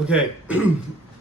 Okay,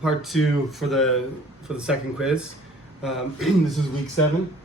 part two for the second quiz. This is week 7.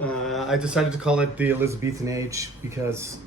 I decided to call it the Elizabethan Age because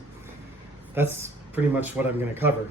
that's pretty much what I'm going to cover.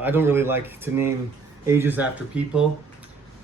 I don't really like to name ages after people,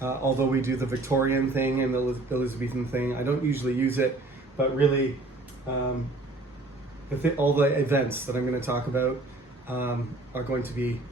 although we do the Victorian thing and the Elizabethan thing. I don't usually use it, but really, all the events that I'm going to talk about are going to be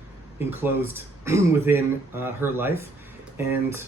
enclosed within her life, and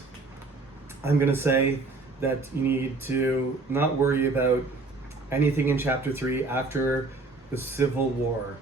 I'm going to say that you need to not worry about anything in chapter 3 after the Civil War.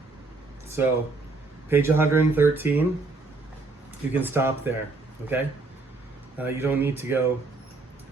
So page 113, you can stop there, okay? You don't need to go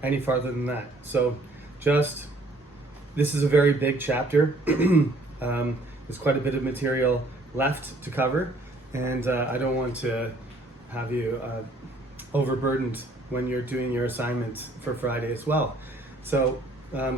any farther than that. So this is a very big chapter. There's quite a bit of material left to cover, and I don't want to have you overburdened when you're doing your assignment for Friday as well. So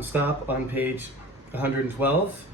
stop on page 112,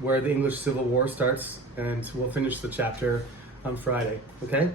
where the English Civil War starts, and we'll finish the chapter on Friday, okay?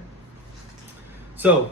So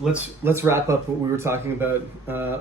let's wrap up what we were talking about.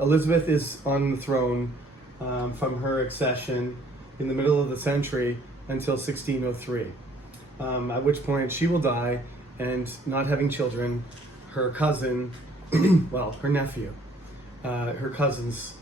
Elizabeth is on the throne from her accession in the middle of the century until 1603, at which point she will die, and not having children, her cousin, her nephew, her cousin's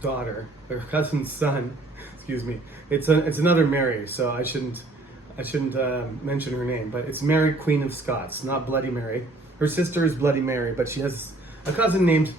daughter, her cousin's son, excuse me. It's another Mary, so I shouldn't mention her name, but it's Mary, Queen of Scots, not Bloody Mary. Her sister is Bloody Mary, but she has a cousin named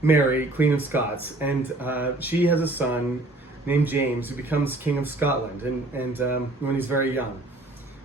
Mary, Queen of Scots, and she has a son named James, who becomes King of Scotland, and when he's very young.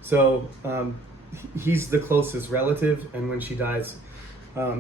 So he's the closest relative, and when she dies,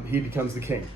he becomes the king.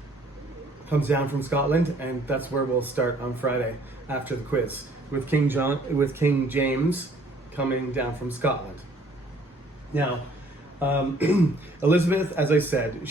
Comes down from Scotland, and that's where we'll start on Friday after the quiz, with King James coming down from Scotland. Now, Elizabeth, as I said,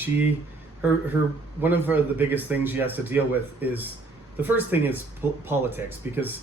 her one of the biggest things she has to deal with is, the first thing is politics, because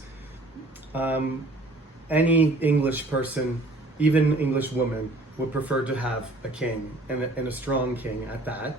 any English person, even English woman, would prefer to have a king, and a strong king at that,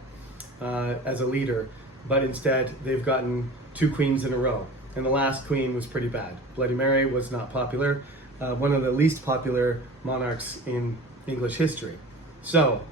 as a leader. But instead, they've gotten 2 queens in a row, and the last queen was pretty bad. Bloody Mary was not popular, one of the least popular monarchs in English history. So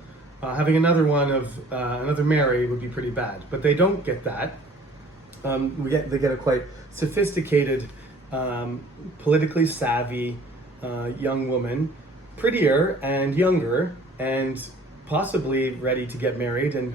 having another Mary would be pretty bad, but they don't get that. They get a quite sophisticated, politically savvy young woman, prettier and younger, and possibly ready to get married and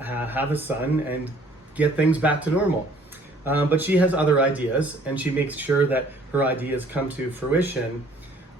have a son and get things back to normal. But she has other ideas, and she makes sure that her ideas come to fruition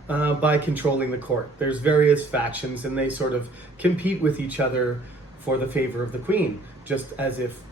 by controlling the court. There's various factions, and they sort of compete with each other for the favor of the queen, just as if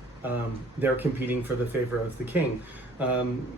they're competing for the favor of the king.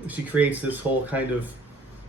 She creates this whole kind of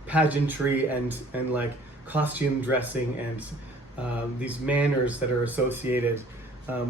pageantry and like costume dressing and these manners that are associated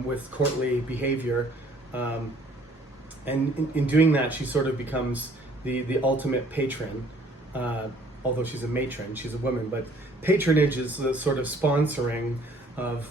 with courtly behavior. And in doing that, she sort of becomes the ultimate patron. Although she's a matron, she's a woman, but patronage is the sort of sponsoring of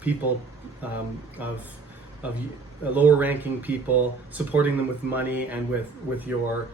people, of lower ranking people, supporting them with money and with your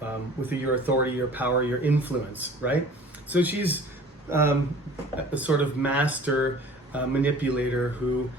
authority, your power, your influence, right? So she's a sort of master manipulator who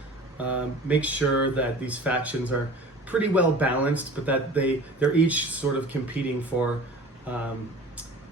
makes sure that these factions are pretty well balanced, but that they're each sort of competing for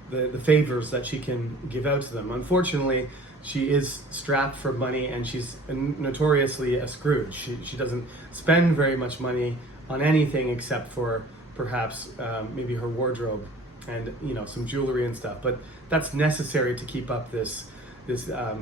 the favors that she can give out to them. Unfortunately, she is strapped for money, and she's notoriously a Scrooge. She doesn't spend very much money on anything except for perhaps maybe her wardrobe and some jewelry and stuff. But that's necessary to keep up this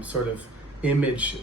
sort of image.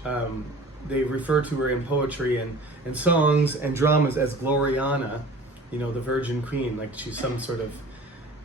They refer to her in poetry and songs and dramas as Gloriana, the Virgin Queen, like she's some sort of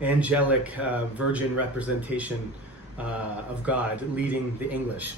angelic virgin representation of God leading the English.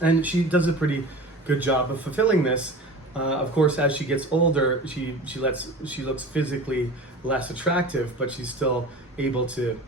And she does a pretty good job of fulfilling this. Of course, as she gets older, she looks physically less attractive, but she's still able to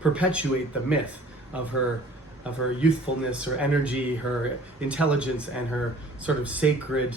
perpetuate the myth of her youthfulness, her energy, her intelligence, and her sort of sacred,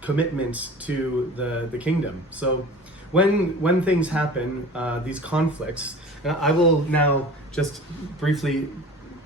commitment to the kingdom. So when things happen, these conflicts, and I will now just briefly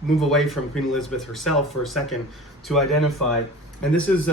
move away from Queen Elizabeth herself for a second to identify, and this is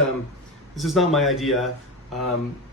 not my idea.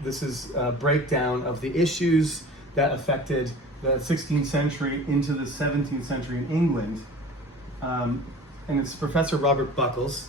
This is a breakdown of the issues that affected the 16th century into the 17th century in England. And it's Professor Robert Buckles.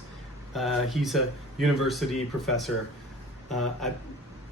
He's a university professor at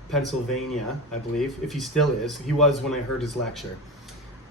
Pennsylvania, I believe, if he still is. He was when I heard his lecture.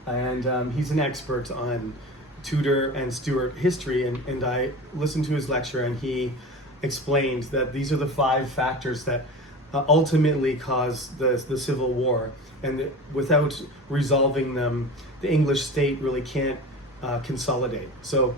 And he's an expert on Tudor and Stuart history, and I listened to his lecture, and he explained that these are the 5 factors that ultimately caused the Civil War, and that without resolving them, the English state really can't consolidate. So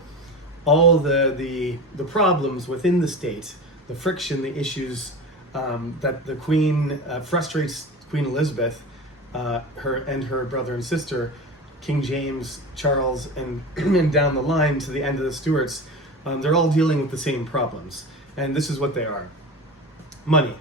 all the problems within the state, the friction, the issues that the Queen frustrates Queen Elizabeth, her brother and sister, King James, Charles, and down the line to the end of the Stuarts, they're all dealing with the same problems. And this is what they are. Money,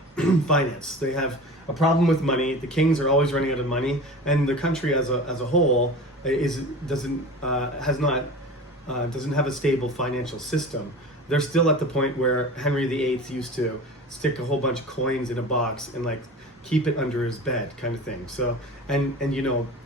finance. They have a problem with money. The kings are always running out of money, and the country as a whole doesn't have a stable financial system. They're still at the point where Henry VIII used to stick a whole bunch of coins in a box and keep it under his bed, kind of thing. So and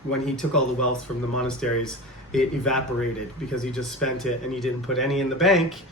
when he took all the wealth from the monasteries, it evaporated because he just spent it and he didn't put any in the bank.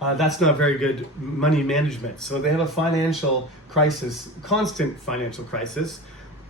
That's not very good money management. So they have a financial crisis, constant financial crisis,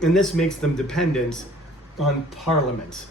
and this makes them dependent on Parliament.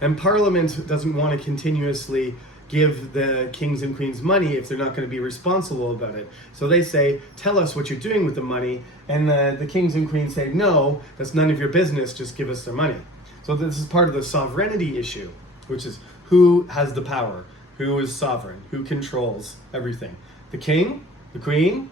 And Parliament doesn't want to continuously give the kings and queens money if they're not going to be responsible about it. So they say, tell us what you're doing with the money, and the kings and queens say, no, that's none of your business, just give us their money. So this is part of the sovereignty issue, which is who has the power, who is sovereign, who controls everything. The king, the queen,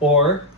or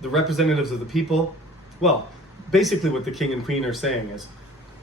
the representatives of the people. Well, basically what the king and queen are saying is,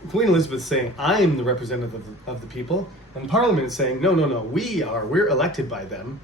Queen Elizabeth's saying, I'm the representative of the people, and Parliament is saying, no, we're elected by them.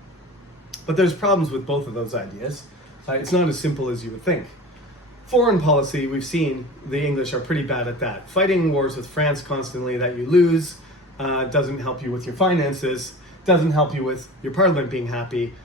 But there's problems with both of those ideas. It's not as simple as you would think. Foreign policy, we've seen the English are pretty bad at that. Fighting wars with France constantly that you lose doesn't help you with your finances, doesn't help you with your Parliament being happy.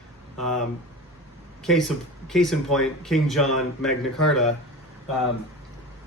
Case in point, King John, Magna Carta,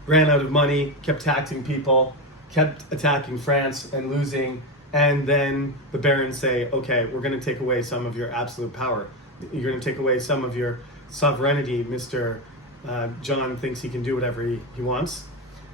ran out of money, kept taxing people, kept attacking France and losing, and then the barons say, okay, we're going to take away some of your absolute power. You're going to take away some of your sovereignty. Mr. John thinks he can do whatever he wants.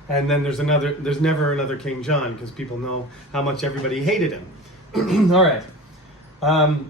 And then there's never another King John, because people know how much everybody hated him. All right.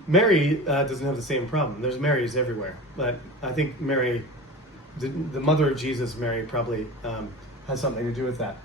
Mary doesn't have the same problem. There's Marys everywhere. But I think Mary, the mother of Jesus, Mary, probably has something to do with that.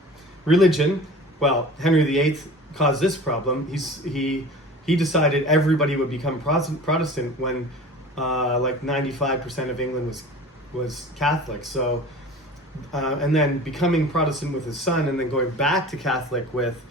Religion, well, Henry VIII caused this problem. He decided everybody would become Protestant when 95% of England was Catholic. So, and then becoming Protestant with his son, and then going back to Catholic with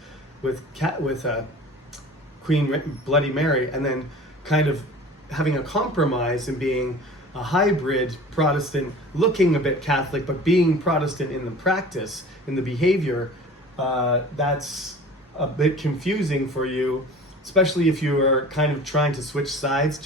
Queen Bloody Mary, and then kind of having a compromise and being a hybrid Protestant, looking a bit Catholic, but being Protestant in the practice, in the behavior. That's a bit confusing for you, especially if you are kind of trying to switch sides.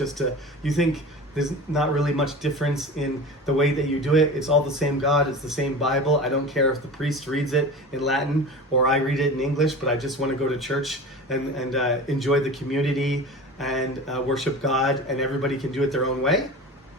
You think there's not really much difference in the way that you do it. It's all the same God, it's the same Bible. I don't care if the priest reads it in Latin or I read it in English, but I just want to go to church and enjoy the community and worship God, and everybody can do it their own way.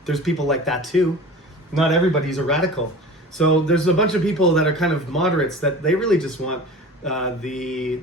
There's people like that too. Not everybody's a radical. So there's a bunch of people that are kind of moderates, that they really just want the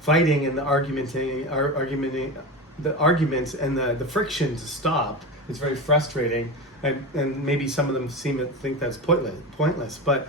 fighting and the arguments and the friction to stop. It's very frustrating, and maybe some of them seem to think that's pointless. But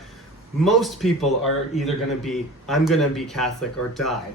most people are either going to be, I'm going to be Catholic or die,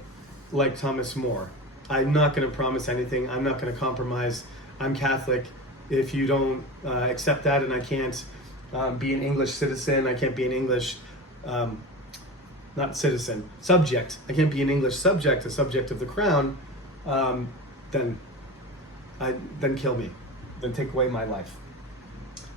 like Thomas More. I'm not going to promise anything. I'm not going to compromise. I'm Catholic. If you don't accept that, and I can't be an English citizen, I can't be an English not citizen, subject. I can't be an English subject, a subject of the crown. Then kill me. Then take away my life.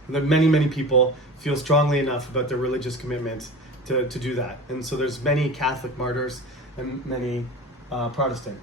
And then many people feel strongly enough about their religious commitment to do that. And so there's many Catholic martyrs and many Protestant.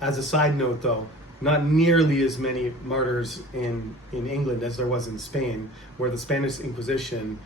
As a side note, though, not nearly as many martyrs in England as there was in Spain, where the Spanish Inquisition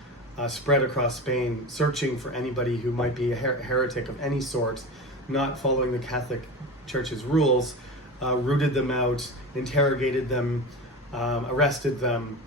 spread across Spain, searching for anybody who might be a heretic of any sort, not following the Catholic Church's rules, rooted them out, interrogated them, arrested them,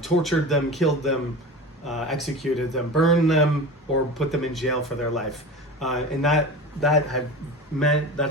tortured them, killed them, executed them, burned them, or put them in jail for their life. And that had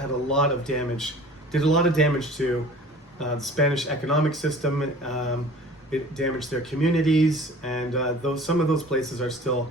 a lot of damage, did a lot of damage to the Spanish economic system. It damaged their communities, and some of those places are still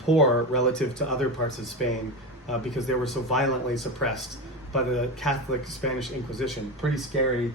poor relative to other parts of Spain because they were so violently suppressed by the Catholic Spanish Inquisition. Pretty scary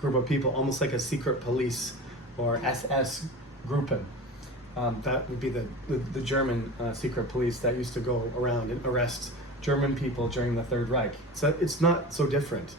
group of people, almost like a secret police or SS Gruppen. That would be the German secret police that used to go around and arrest German people during the Third Reich. So it's not so different.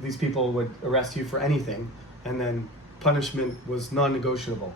These people would arrest you for anything, and then punishment was non-negotiable.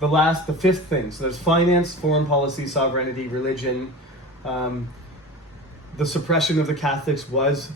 The fifth thing, so there's finance, foreign policy, sovereignty, religion. The suppression of the Catholics was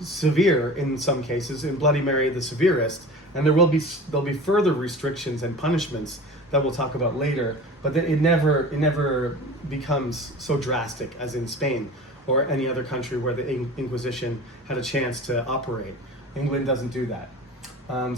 severe in some cases, in Bloody Mary the severest, and there'll be further restrictions and punishments that we'll talk about later, but it never becomes so drastic as in Spain or any other country where the Inquisition had a chance to operate. England doesn't do that.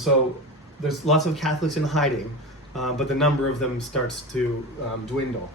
So there's lots of Catholics in hiding, but the number of them starts to dwindle.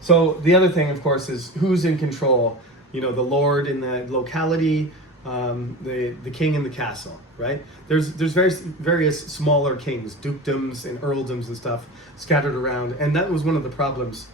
So the other thing, of course, is who's in control. The lord in the locality, the king in the castle, right? There's various smaller kings, dukedoms and earldoms and stuff scattered around, and that was one of the problems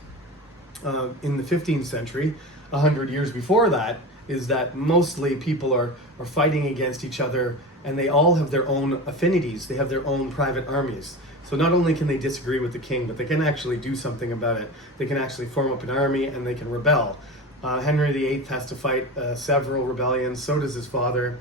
in the 15th century. 100 years before that, is that mostly people are fighting against each other, and they all have their own affinities. They have their own private armies. So not only can they disagree with the king, but they can actually do something about it. They can actually form up an army, and they can rebel. Henry VIII has to fight several rebellions. So does his father.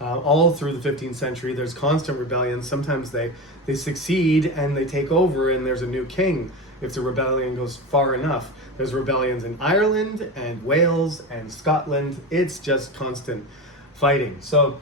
All through the 15th century, there's constant rebellions. Sometimes they succeed and they take over, and there's a new king. If the rebellion goes far enough, there's rebellions in Ireland and Wales and Scotland. It's just constant fighting. So,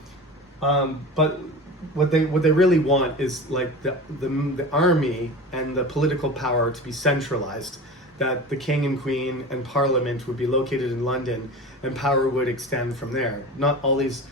but what they really want is like the army and the political power to be centralized. That the king and queen and parliament would be located in London, and power would extend from there. Not all these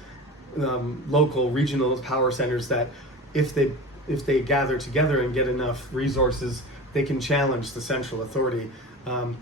local, regional power centers that, if they gather together and get enough resources, they can challenge the central authority.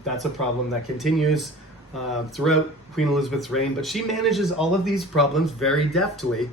That's a problem that continues throughout Queen Elizabeth's reign, but she manages all of these problems very deftly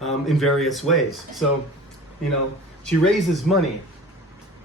in various ways. So, she raises money.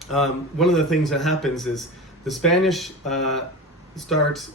One of the things that happens is the Spanish start,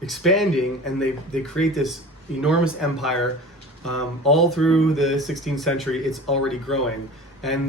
expanding, and they create this enormous empire. All through the 16th century, it's already growing. And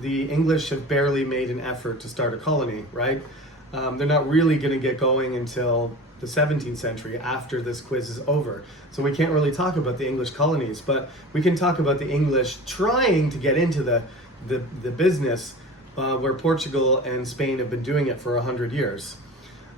the English have barely made an effort to start a colony, right? They're not really going to get going until the 17th century, after this quiz is over. So we can't really talk about the English colonies, but we can talk about the English trying to get into the business where Portugal and Spain have been doing it for 100 years.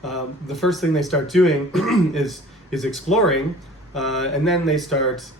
The first thing they start doing is exploring, and then they start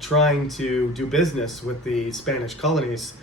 trying to do business with the Spanish colonies,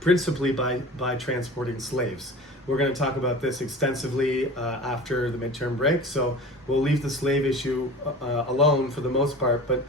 principally by transporting slaves. We're going to talk about this extensively after the midterm break, so we'll leave the slave issue alone for the most part, but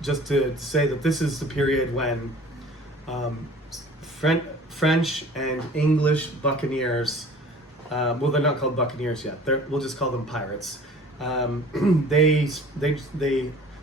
just to say that this is the period when French and English buccaneers, well, they're not called buccaneers yet, we'll just call them pirates. They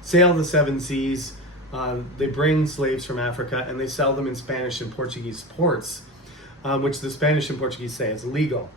sail the seven seas, they bring slaves from Africa, and they sell them in Spanish and Portuguese ports, which the Spanish and Portuguese say is illegal.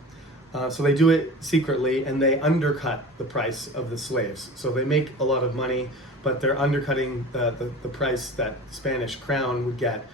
So they do it secretly, and they undercut the price of the slaves. So they make a lot of money, but they're undercutting the price that the Spanish crown would get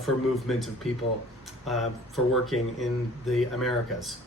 for movement of people for working in the Americas.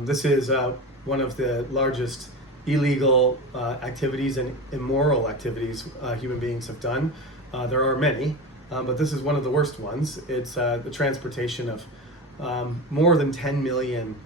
This is one of the largest illegal activities and immoral activities human beings have done. There are many, but this is one of the worst ones. It's the transportation of more than 10 million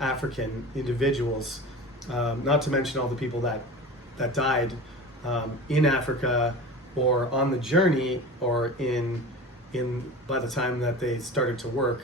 African individuals, not to mention all the people that died in Africa or on the journey or in by the time that they started to work,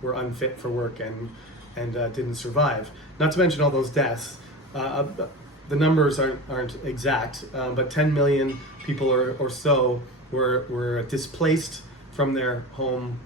were unfit for work and didn't survive. Not to mention all those deaths. The numbers aren't exact, but 10 million people or so were displaced from their home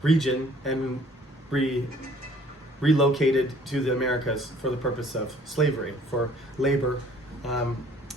region and relocated to the Americas for the purpose of slavery, for labor,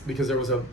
because there was a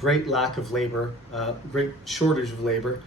great lack of labor, great shortage of labor,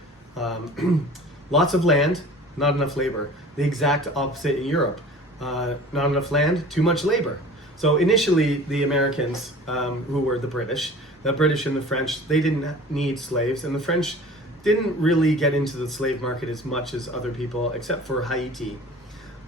lots of land, not enough labor. The exact opposite in Europe. Not enough land, too much labor. So initially the Americans, who were the British and the French, they didn't need slaves, and the French didn't really get into the slave market as much as other people, except for Haiti.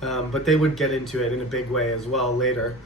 But they would get into it in a big way as well later.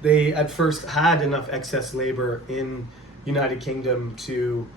They at first had enough excess labor in United Kingdom to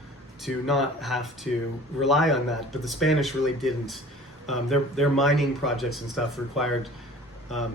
not have to rely on that, but the Spanish really didn't. Their mining projects and stuff required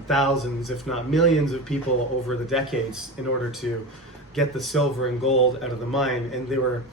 thousands, if not millions, of people over the decades in order to get the silver and gold out of the mine, and they were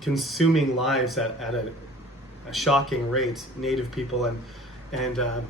consuming lives at a shocking rate. Native people and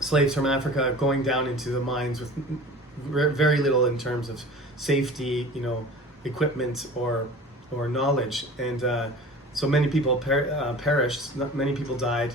slaves from Africa going down into the mines with very little in terms of safety, equipment or knowledge, and so many people perished. Many people died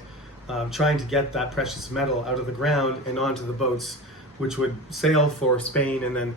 trying to get that precious metal out of the ground and onto the boats, which would sail for Spain, and then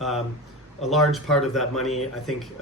a large part of that money, I think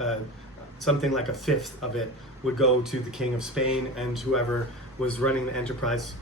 something like a fifth of it, would go to the King of Spain and whoever was running the enterprise,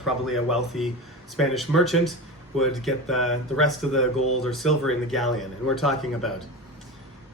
probably a wealthy Spanish merchant, would get the rest of the gold or silver in the galleon. And we're talking about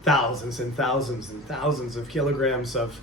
thousands and thousands and thousands of kilograms of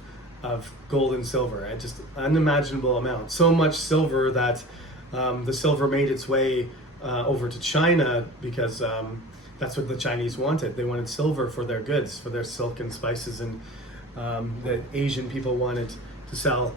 gold and silver, just unimaginable amount. So much silver that the silver made its way over to China because that's what the Chinese wanted. They wanted silver for their goods, for their silk and spices, and the Asian people wanted to sell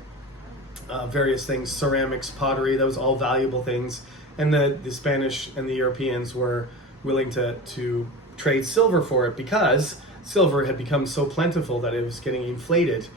various things, ceramics, pottery. That was all valuable things. And the Spanish and the Europeans were willing to trade silver for it because silver had become so plentiful that it was getting inflated,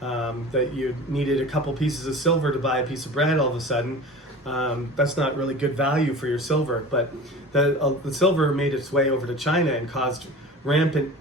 that you needed a couple pieces of silver to buy a piece of bread all of a sudden. That's not really good value for your silver. But the silver made its way over to China and caused rampant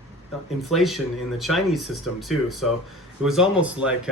inflation in the Chinese system too. So it was almost like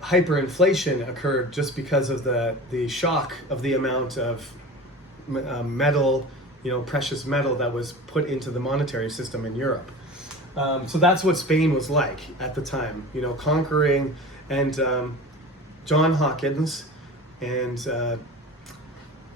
hyperinflation occurred just because of the shock of the amount of metal, precious metal that was put into the monetary system in Europe. So that's what Spain was like at the time, conquering, and John Hawkins and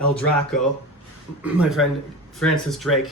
El Draco, my friend Francis Drake,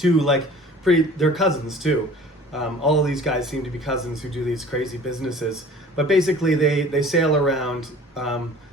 they're cousins too. All of these guys seem to be cousins who do these crazy businesses. But basically, they sail around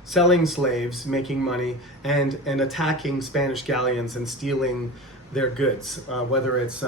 selling slaves, making money, and attacking Spanish galleons and stealing their goods, whether it's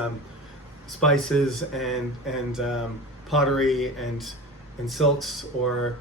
spices and pottery and silks or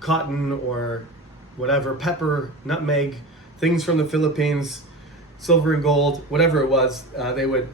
cotton or whatever, pepper, nutmeg, things from the Philippines, silver and gold, whatever it was. They would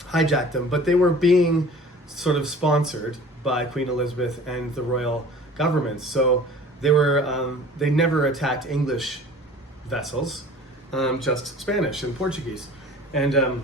hijack them, but they were being sort of sponsored by Queen Elizabeth and the royal government. So they never attacked English vessels, just Spanish and Portuguese. And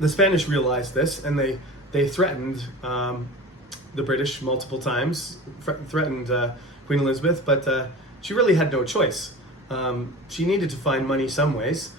the Spanish realized this, and they threatened the British multiple times, threatened Queen Elizabeth, but she really had no choice. She needed to find money some ways.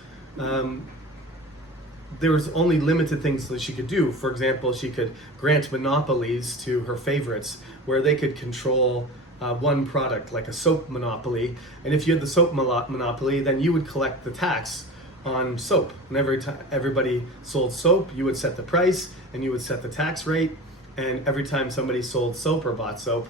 There was only limited things that she could do. For example, she could grant monopolies to her favorites, where they could control one product, like a soap monopoly. And if you had the soap monopoly, then you would collect the tax on soap. And every time everybody sold soap, you would set the price and you would set the tax rate. And every time somebody sold soap or bought soap,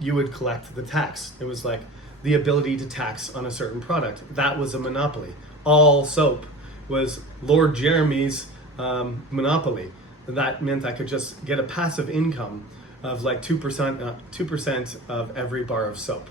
you would collect the tax. It was like the ability to tax on a certain product. That was a monopoly. All soap was Lord Jeremy's monopoly. And that meant I could just get a passive income of like 2% of every bar of soap.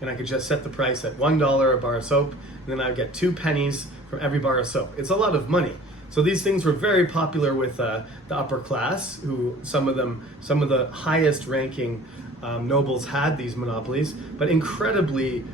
And I could just set the price at $1 a bar of soap, and then I would get 2 pennies from every bar of soap. It's a lot of money. So these things were very popular with the upper class, who some of the highest ranking nobles had these monopolies, but incredibly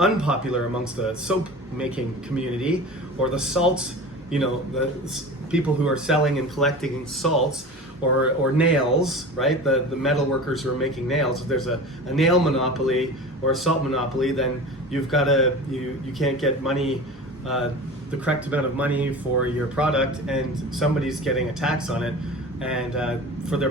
unpopular amongst the soap making community or the salt, the people who are selling and collecting salts or nails, right? The metal workers who are making nails. If there's a nail monopoly or a salt monopoly, then you can't get money, the correct amount of money for your product, and somebody's getting a tax on it, and for their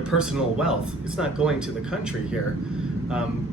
personal wealth. It's not going to the country here.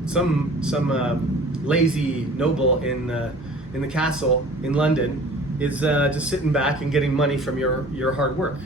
Some lazy noble in the castle in London is just sitting back and getting money from your hard work.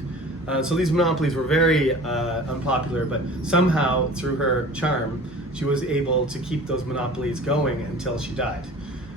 So these monopolies were very unpopular, but somehow through her charm, she was able to keep those monopolies going until she died.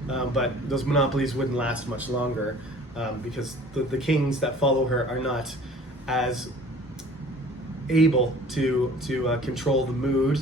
But those monopolies wouldn't last much longer because the kings that follow her are not as able to control the mood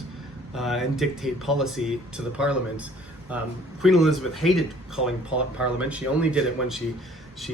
and dictate policy to the parliament. Queen Elizabeth hated calling parliament. She only did it when she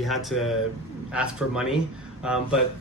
had to ask for money. But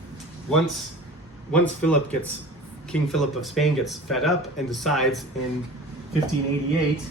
once King Philip of Spain gets fed up and decides in 1588,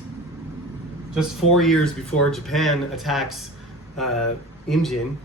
just 4 years before Japan attacks attacks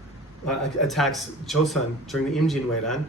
Joseon during the Imjin Weiran,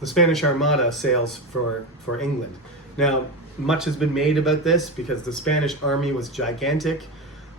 the Spanish Armada sails for England. Now, much has been made about this because the Spanish army was gigantic.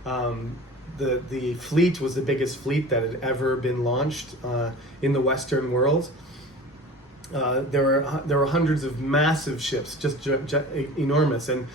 The fleet was the biggest fleet that had ever been launched in the Western world. There were hundreds of massive ships, just enormous, and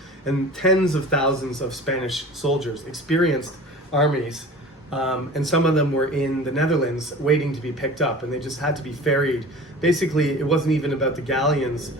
tens of thousands of Spanish soldiers, experienced armies, and some of them were in the Netherlands waiting to be picked up, and they just had to be ferried. Basically, it wasn't even about the galleons'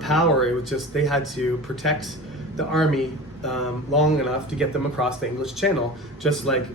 power. It was just they had to protect the army long enough to get them across the English Channel, just like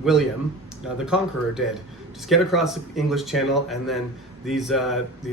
William the Conqueror did. Just get across the English Channel, and then these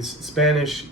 Spanish,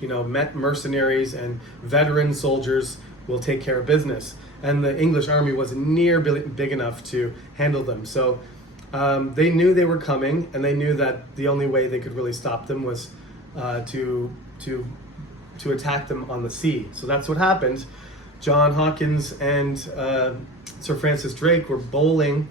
mercenaries and veteran soldiers will take care of business. And the English army wasn't near big enough to handle them. So they knew they were coming, and they knew that the only way they could really stop them was to attack them on the sea. So that's what happened. John Hawkins and Sir Francis Drake were bowling,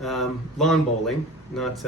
lawn bowling, not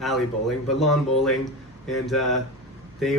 alley bowling, but lawn bowling, and they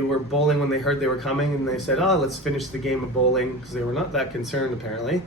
were bowling when they heard they were coming, and they said, let's finish the game of bowling, because they were not that concerned apparently.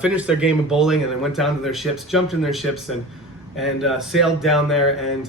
Finished their game of bowling, and then went down to their ships, jumped in their ships, and sailed down there, and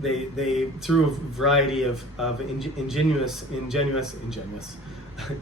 they through a variety of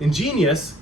ingenious,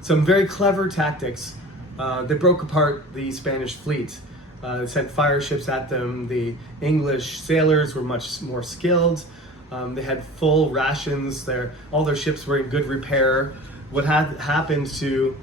some very clever tactics. They broke apart the Spanish fleet. They sent fire ships at them. The English sailors were much more skilled. They had full rations. All their ships were in good repair. What had happened to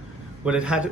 which I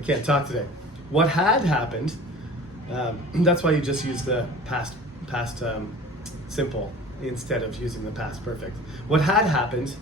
can't talk today. What had happened? That's why you just use the past simple instead of using the past perfect. What had happened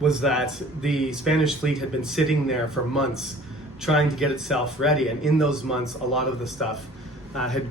was that the Spanish fleet had been sitting there for months trying to get itself ready, and in those months a lot of the stuff a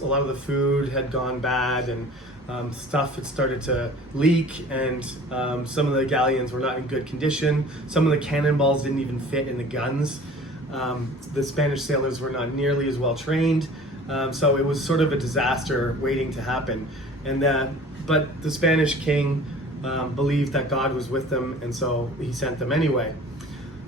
lot of the food had gone bad, and stuff had started to leak, and some of the galleons were not in good condition. Some of the cannonballs didn't even fit in the guns. The Spanish sailors were not nearly as well trained, so it was sort of a disaster waiting to happen. But the Spanish king believed that God was with them, and so he sent them anyway.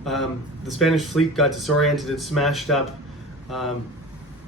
The Spanish fleet got disoriented and smashed up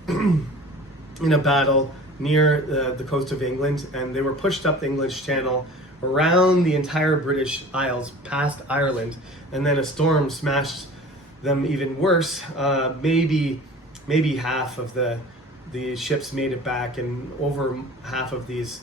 in a battle near the coast of England, and they were pushed up the English Channel around the entire British Isles past Ireland, and then a storm smashed them even worse, maybe half of the ships made it back, and over half of these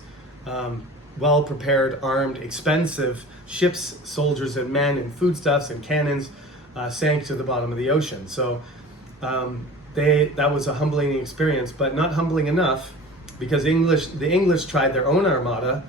well-prepared, armed, expensive ships, soldiers and men, and foodstuffs and cannons sank to the bottom of the ocean. So that was a humbling experience, but not humbling enough, because the English tried their own armada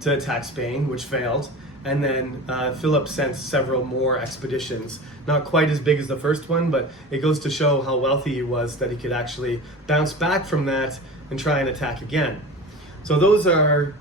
to attack Spain, which failed, and then Philip sent several more expeditions, not quite as big as the first one, but it goes to show how wealthy he was, that he could actually bounce back from that and try and attack again. So those are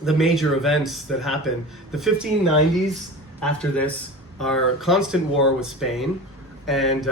the major events that happen. The 1590s after this are constant war with Spain, and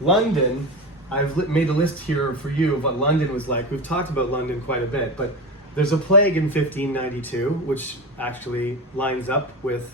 London. I've made a list here for you of what London was like. We've talked about London quite a bit, but there's a plague in 1592, which actually lines up with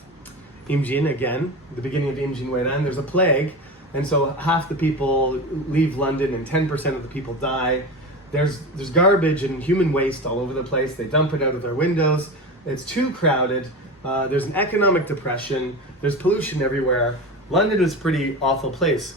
Imjin again, the beginning of Imjin Weran. There's a plague, and so half the people leave London and 10% of the people die. There's garbage and human waste all over the place. They dump it out of their windows. It's too crowded. There's an economic depression. There's pollution everywhere. London is a pretty awful place.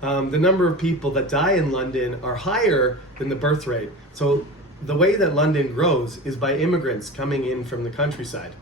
The number of people that die in London are higher than the birth rate. So the way that London grows is by immigrants coming in from the countryside.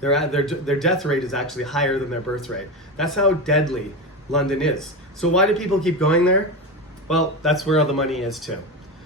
Their death rate is actually higher than their birth rate. That's how deadly London is. So why do people keep going there? Well, that's where all the money is too.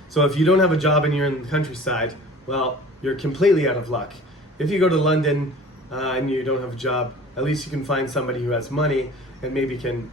So if you don't have a job and you're in the countryside, well, you're completely out of luck. If you go to London and you don't have a job, at least you can find somebody who has money and maybe can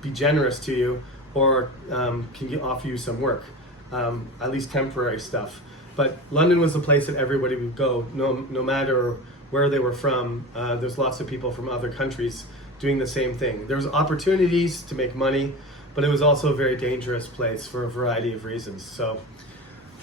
be generous to you, or can offer you some work, at least temporary stuff. But London was the place that everybody would go, no matter where they were from. There's lots of people from other countries doing the same thing. There was opportunities to make money, but it was also a very dangerous place for a variety of reasons. So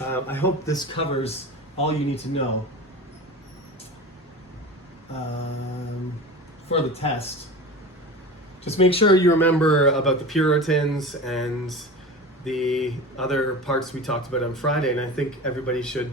I hope this covers all you need to know for the test. Just make sure you remember about the Puritans and the other parts we talked about on Friday, and I think everybody should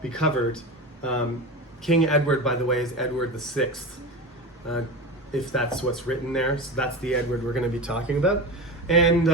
be covered. King Edward, by the way, is Edward VI, if that's what's written there. So that's the Edward we're going to be talking about. And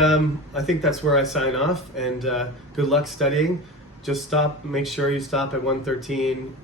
I think that's where I sign off, and good luck studying. Just make sure you stop at 113.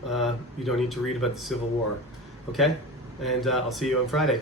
You don't need to read about the Civil War, okay? And I'll see you on Friday.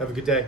Have a good day.